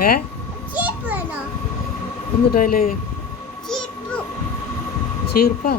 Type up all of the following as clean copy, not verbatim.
ഏ എന്നിട്ടതില് ചീർപ്പാ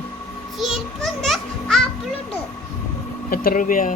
എത്ര രൂപയാ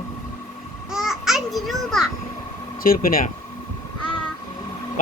ചീർപ്പിനാ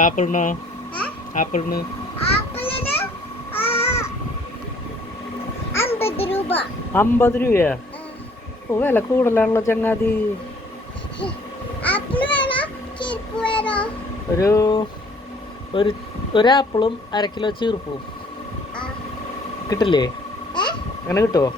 ആപ്പിളിനോ ആപ്പിളിന് 50 രൂപയാ ഓ വില കൂടുതലാണല്ലോ ചങ്ങാതി ഒരു ഒരു ഒരാപ്പിളും 1/2 കിലോ ചീർപ്പും കിട്ടില്ലേ അങ്ങനെ കിട്ടുമോ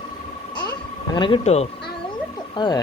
അങ്ങനെ കിട്ടുമോ അതെ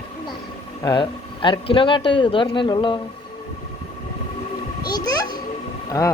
1/2 കിലോ കാട്ട് ഇത് പറഞ്ഞല്ലോ ആ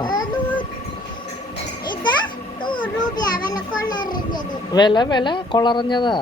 വില വില കൊളറഞ്ഞതാ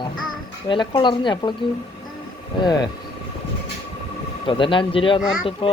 വില കൊളറഞ്ഞ അപ്പോഴേക്കും ഇപ്പൊ തന്നെ 5 രൂപ എന്ന് പറഞ്ഞിട്ട് ഇപ്പൊ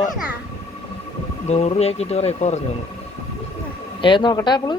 100 രൂപയാക്കിട്ട് പറയാം കുറഞ്ഞു നോക്കട്ടെ ആപ്പിള്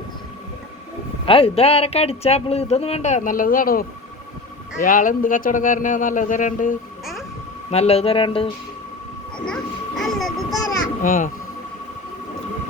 ഇതാരൊക്കെ അടിച്ച ആപ്പിള് ഇതൊന്നും വേണ്ട നല്ലത് താടോ ഇയാളെന്ത് കച്ചവടക്കാരനാ നല്ലത് തരാണ്ട്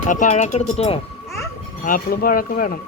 ആ പഴമൊക്കെ എടുത്തിട്ടോ ആപ്പിളും പഴമൊക്കെ വേണം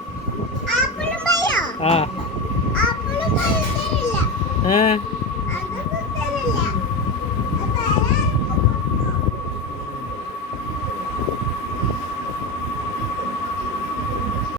ആ